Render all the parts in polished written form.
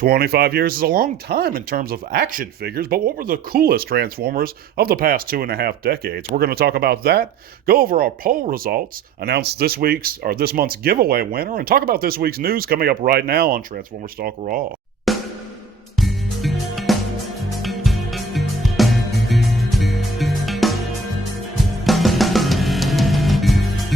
25 years is a long time in terms of action figures, but what were the coolest Transformers of the past 2.5 decades? We're going to talk about that, go over our poll results, announce this month's giveaway winner, and talk about this week's news coming up right now on Transformers Talk Raw.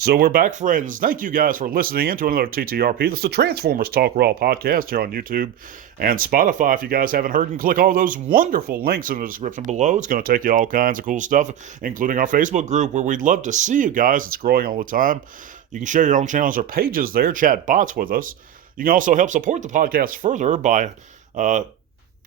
So we're back, friends. Thank you guys for listening into another TTRP. That's the Transformers Talk Raw podcast here on YouTube and Spotify. If you guys haven't heard, and click all those wonderful links in the description below. It's going to take you all kinds of cool stuff, including our Facebook group, where we'd love to see you guys. It's growing all the time. You can share your own channels or pages there, chat bots with us. You can also help support the podcast further by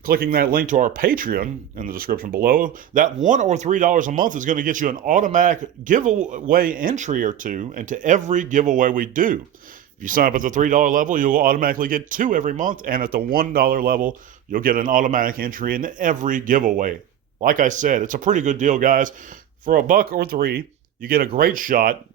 clicking that link to our Patreon in the description below. That $1 or $3 a month is going to get you an automatic giveaway entry or two into every giveaway we do. If you sign up at the $3 level, you'll automatically get 2 every month, and at the $1 level, you'll get an automatic entry in every giveaway. Like I said, it's a pretty good deal, guys. For $1 or $3, you get a great shot,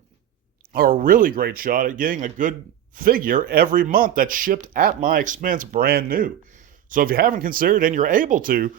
or a really great shot at getting a good figure every month that's shipped at my expense, brand new. So if you haven't considered and you're able to,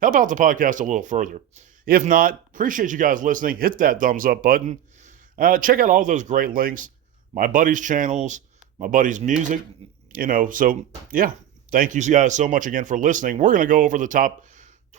help out the podcast a little further. If not, appreciate you guys listening. Hit that thumbs up button. Check out all those great links. My buddies' channels, my buddies' music, So, yeah, thank you guys so much again for listening. We're going to go over the top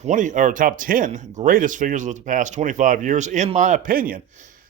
10 greatest figures of the past 25 years, in my opinion.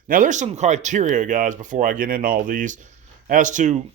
Now, there's some criteria, guys, before I get into all these, as to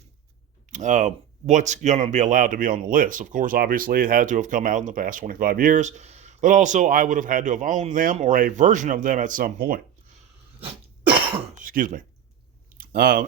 what's going to be allowed to be on the list. Of course, obviously, it had to have come out in the past 25 years, but also I would have had to have owned them or a version of them at some point. Excuse me. So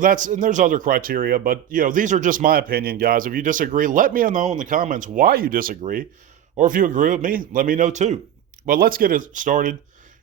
there's other criteria, but, these are just my opinion, guys. If you disagree, let me know in the comments why you disagree, or if you agree with me, let me know too. But let's get it started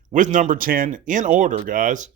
with number 10 in order, guys.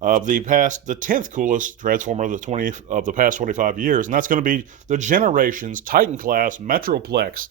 Of the 10th coolest Transformer of the past 25 years, and that's going to be the Generations Titan class Metroplex.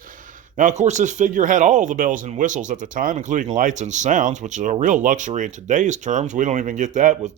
Now, of course, this figure had all the bells and whistles at the time, including lights and sounds, which is a real luxury in today's terms. We don't even get that with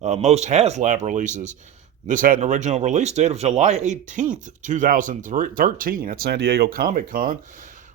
most HasLab releases. This had an original release date of July 18th, 2013 at San Diego Comic-Con,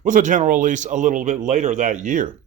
with a general release a little bit later that year.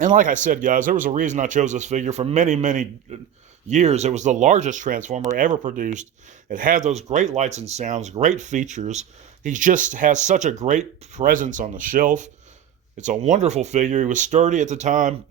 And like I said, guys, there was a reason I chose this figure for many, many years. It was the largest Transformer ever produced. It had those great lights and sounds, great features. He just has such a great presence on the shelf. It's a wonderful figure. He was sturdy at the time.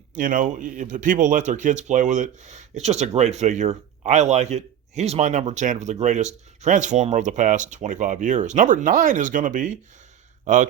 People let their kids play with it. It's just a great figure. I like it. He's my number 10 for the greatest Transformer of the past 25 years. Number 9 is going to be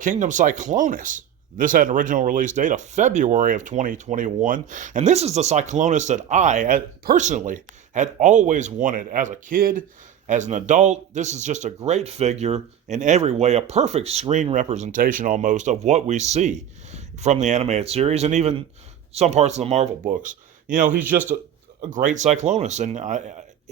Kingdom Cyclonus. This had an original release date of February of 2021, and this is the Cyclonus that I personally had always wanted as a kid, as an adult. This is just a great figure in every way, a perfect screen representation almost of what we see from the animated series and even some parts of the Marvel books. He's just a great Cyclonus, and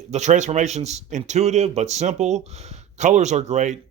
the transformation's intuitive but simple. Colors are great.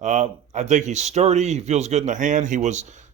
I think he's sturdy. He feels good in the hand.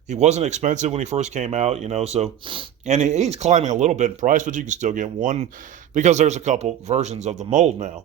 He wasn't expensive when he first came out, and he's climbing a little bit in price, but you can still get one because there's a couple versions of the mold now.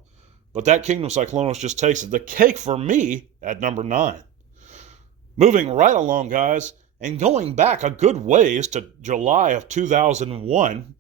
But that Kingdom Cyclonus just takes it. The cake for me at number 9. Moving right along, guys, and going back a good ways to July of 2001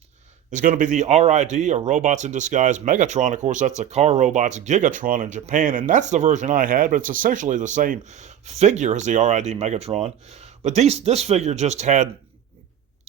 is going to be the RID, or Robots in Disguise Megatron. Of course, that's the Car Robots Gigatron in Japan, and that's the version I had, but it's essentially the same figure as the RID Megatron. But this figure just had,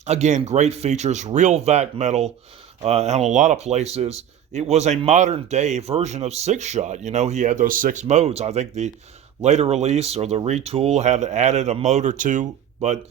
again, great features, real vac metal in a lot of places. It was a modern-day version of Six-Shot. He had those 6 modes. I think the later release or the retool had added a mode or two. But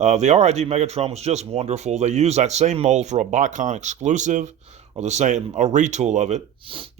the RID Megatron was just wonderful. They used that same mold for a BotCon exclusive, or a retool of it.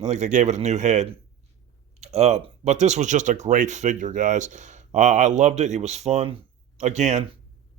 I think they gave it a new head. But this was just a great figure, guys. I loved it. He was fun. Again,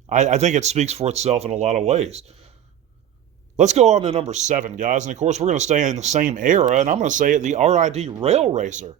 I think it speaks for itself in a lot of ways. Let's go on to number 7, guys. And, of course, we're going to stay in the same era, and I'm going to say it, the RID Rail Racer.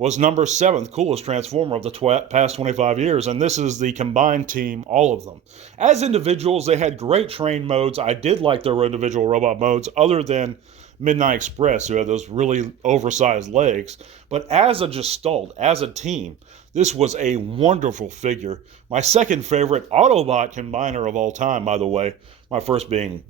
was number 7th coolest Transformer of the past 25 years, and this is the combined team, all of them. As individuals, they had great train modes. I did like their individual robot modes, other than Midnight Express, who had those really oversized legs. But as a gestalt, as a team, this was a wonderful figure. My second favorite Autobot combiner of all time, by the way. My first being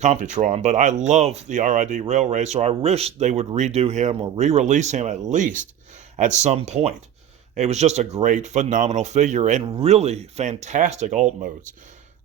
Computron, but I love the RID Rail Racer. I wish they would redo him or re-release him at least at some point. It was just a great, phenomenal figure and really fantastic alt modes.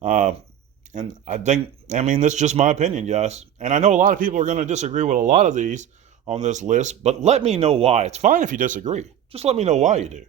And that's just my opinion, guys. And I know a lot of people are going to disagree with a lot of these on this list, but let me know why. It's fine if you disagree. Just let me know why you do.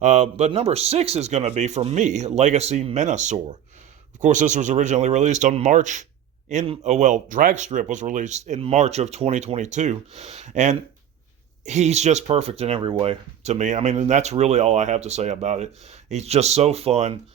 But number 6 is going to be, for me, Legacy Menasor. Of course, this was originally released on Drag Strip was released in March of 2022. And he's just perfect in every way to me. I mean, and that's really all I have to say about it. He's just so fun.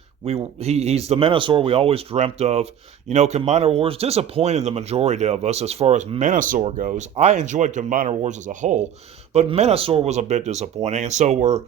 He's the Menasor we always dreamt of. You know, Combiner Wars disappointed the majority of us as far as Menasor goes. I enjoyed Combiner Wars as a whole, but Menasor was a bit disappointing, and so were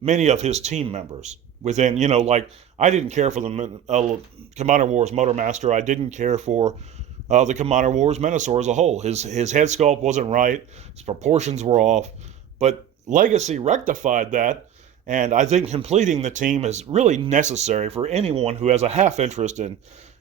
many of his team members. Within, like, I didn't care for the Combiner Wars Motormaster. I didn't care for the Combiner Wars Menasor as a whole. His head sculpt wasn't right. His proportions were off. But Legacy rectified that, and I think completing the team is really necessary for anyone who has a half interest in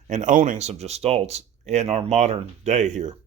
owning some Gestalts in our modern day here.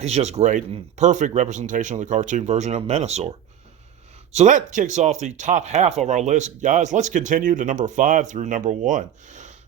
He's just great and perfect representation of the cartoon version of Menasor. So that kicks off the top half of our list, guys. Let's continue to number 5 through number 1.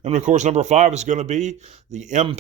And, of course, number 5 is going to be the I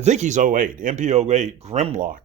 think he's 08, MP08 Grimlock.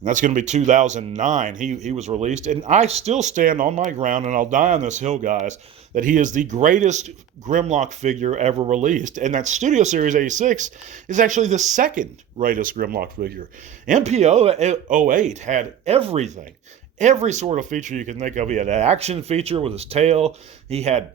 And that's going to be 2009. He was released. And I still stand on my ground, and I'll die on this hill, guys, that he is the greatest Grimlock figure ever released. And that Studio Series 86 is actually the second greatest Grimlock figure. MP08 had everything. Every sort of feature you can think of. He had an action feature with his tail. He had,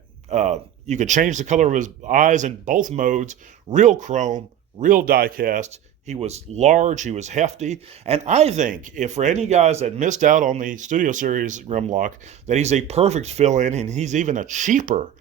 you could change the color of his eyes in both modes. Real chrome, real diecast. He was large, he was hefty. And I think, if for any guys that missed out on the Studio Series Grimlock, that he's a perfect fill-in, and he's even a cheaper,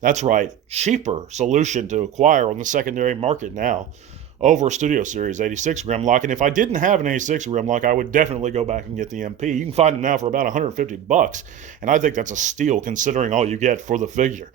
that's right, cheaper solution to acquire on the secondary market now over Studio Series 86 Grimlock. And if I didn't have an 86 Grimlock, I would definitely go back and get the MP. You can find it now for about $150, and I think that's a steal considering all you get for the figure.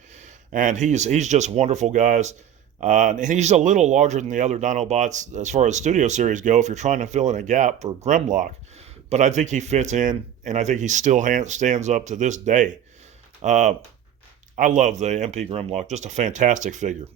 And he's just wonderful, guys. And he's a little larger than the other Dinobots as far as Studio Series go if you're trying to fill in a gap for Grimlock. But I think he fits in, and I think he still stands up to this day. I love the MP Grimlock. Just a fantastic figure.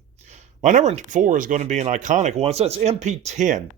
My number 4 is going to be an iconic one. So that's MP-10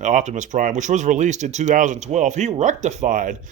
Optimus Prime, which was released in 2012. He rectified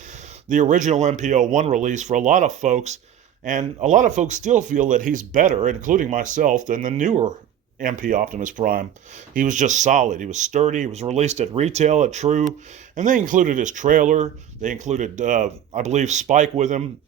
the original MP-01 release for a lot of folks, and a lot of folks still feel that he's better, including myself, than the newer MP Optimus Prime. He was just solid. He was sturdy. He was released at retail at True, and they included his trailer. They included, I believe, Spike with him,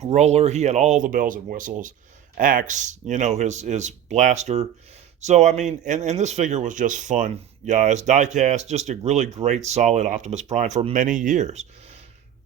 Roller. He had all the bells and whistles. Axe, his blaster. So, I mean, and this figure was just fun, guys. Diecast, just a really great, solid Optimus Prime for many years.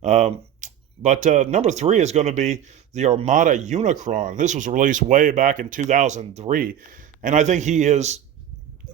But number 3 is going to be the Armada Unicron. This was released way back in 2003, and I think he is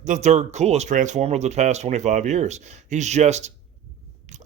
the third coolest Transformer of the past 25 years. He's just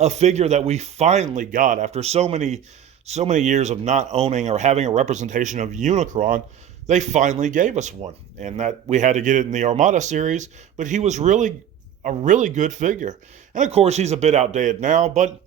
a figure that we finally got after so many years of not owning or having a representation of Unicron. They finally gave us one, and that we had to get it in the Armada series, but he was really a really good figure. And of course, he's a bit outdated now, but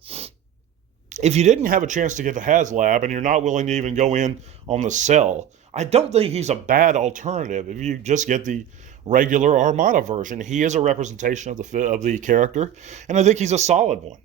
if you didn't have a chance to get the HasLab and you're not willing to even go in on the cell, I don't think he's a bad alternative if you just get the regular Armada version. He is a representation of the character, and I think he's a solid one,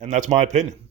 and that's my opinion.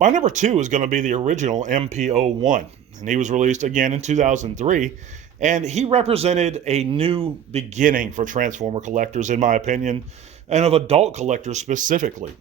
My number 2 is going to be the original MP-01, and he was released again in 2003, and he represented a new beginning for Transformer collectors, in my opinion, and of adult collectors specifically.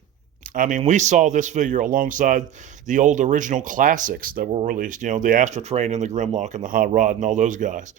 I mean, we saw this figure alongside the old original classics that were released, the Astro Train and the Grimlock and the Hot Rod and all those guys.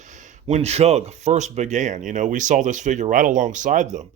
When Chug first began, we saw this figure right alongside them.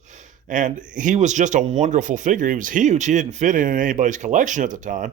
And he was just a wonderful figure. He was huge. He didn't fit in anybody's collection at the time,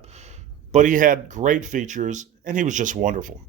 but he had great features, and he was just wonderful.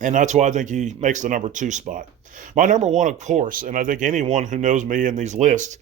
And that's why I think he makes the number 2 spot. My number 1, of course, and I think anyone who knows me in these lists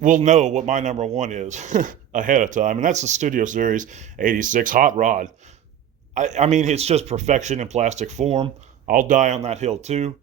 will know what my number 1 is ahead of time, and that's the Studio Series 86 Hot Rod. I mean, it's just perfection in plastic form. I'll die on that hill too.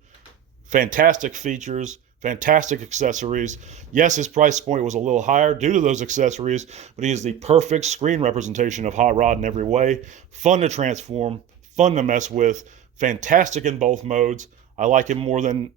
Fantastic features, fantastic accessories. Yes, his price point was a little higher due to those accessories, but he is the perfect screen representation of Hot Rod in every way. Fun to transform, fun to mess with, fantastic in both modes. I like him more than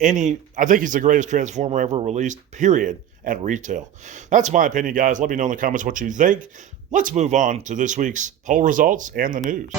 any. I think he's the greatest Transformer ever released, period, at retail. That's my opinion, guys. Let me know in the comments what you think. Let's move on to this week's poll results and the news.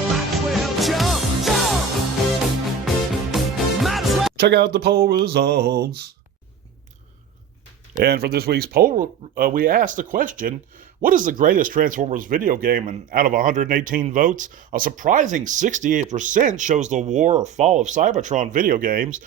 Check out the poll results. And for this week's poll, we asked the question, what is the greatest Transformers video game? And out of 118 votes, a surprising 68% chose the War or Fall of Cybertron video games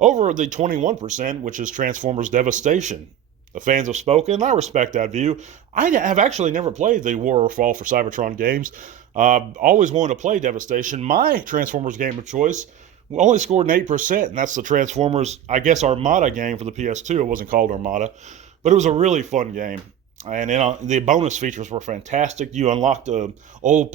over the 21%, which is Transformers Devastation. The fans have spoken. I respect that view. I have actually never played the War or Fall for Cybertron games. Always wanted to play Devastation. My Transformers game of choice only scored an 8%, and that's the Transformers, I guess, Armada game for the PS2. It wasn't called Armada, but it was a really fun game. And the bonus features were fantastic. You unlocked old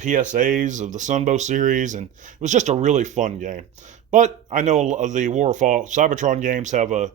PSAs of the Sunbow series, and it was just a really fun game. But I know the War or Fall Cybertron games have a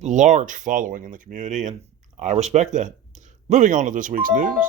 large following in the community, and I respect that. Moving on to this week's news.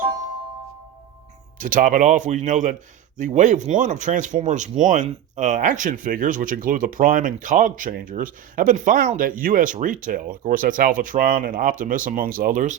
To top it off, we know that the Wave 1 of Transformers 1 action figures, which include the Prime and Cog changers, have been found at U.S. retail. Of course, that's Alphatron and Optimus, amongst others.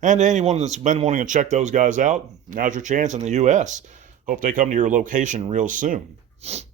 And anyone that's been wanting to check those guys out, now's your chance in the U.S. Hope they come to your location real soon.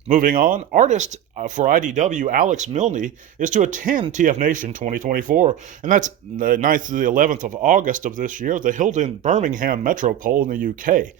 Moving on, artist for IDW Alex Milne is to attend TF Nation 2024, and that's the 9th to the 11th of August of this year at the Hilton Birmingham Metropole in the UK.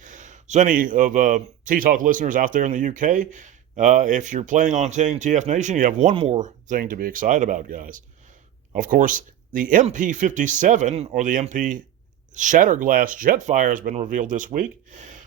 So any of T-Talk listeners out there in the UK, if you're planning on attending TF Nation, you have one more thing to be excited about, guys. Of course, the MP57, or the MP Shatterglass Jetfire, has been revealed this week,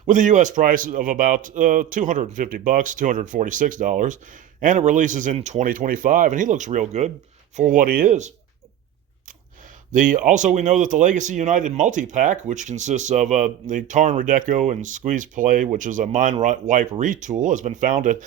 with a U.S. price of about $250, $246, and it releases in 2025, and he looks real good for what he is. Also, we know that the Legacy United multi-pack, which consists of the Tarn Redeco and Squeeze Play, which is a Mind Wipe retool, has been found at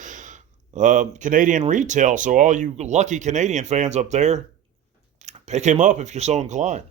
Canadian retail. So all you lucky Canadian fans up there, pick him up if you're so inclined.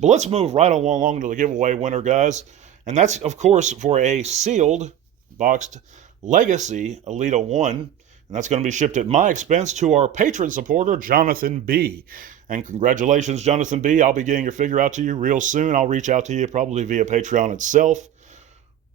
But let's move right along to the giveaway winner, guys. And that's, of course, for a sealed, boxed Legacy Elita 1. And that's going to be shipped at my expense to our patron supporter, Jonathan B. And congratulations, Jonathan B. I'll be getting your figure out to you real soon. I'll reach out to you probably via Patreon itself.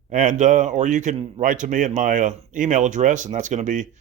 And or you can write to me at my email address, and that's going to be...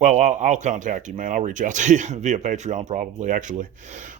Well, I'll contact you, man. I'll reach out to you via Patreon probably, actually.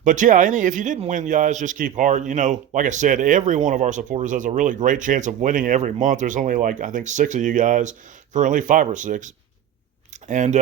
But yeah, if you didn't win, guys, just keep heart. You know, like I said, every one of our supporters has a really great chance of winning every month. There's only like, I think, 6 of you guys, currently 5 or 6. And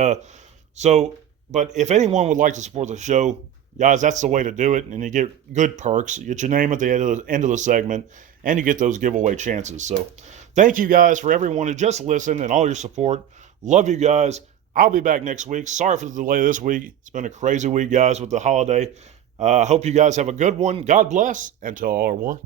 but if anyone would like to support the show, guys, that's the way to do it. And you get good perks. You get your name at the end of the segment, and you get those giveaway chances. So thank you, guys, for everyone who just listened and all your support. Love you guys. I'll be back next week. Sorry for the delay this week. It's been a crazy week, guys, with the holiday. Hope you guys have a good one. God bless, and till all are one.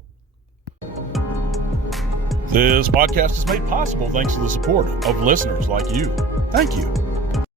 This podcast is made possible thanks to the support of listeners like you. Thank you.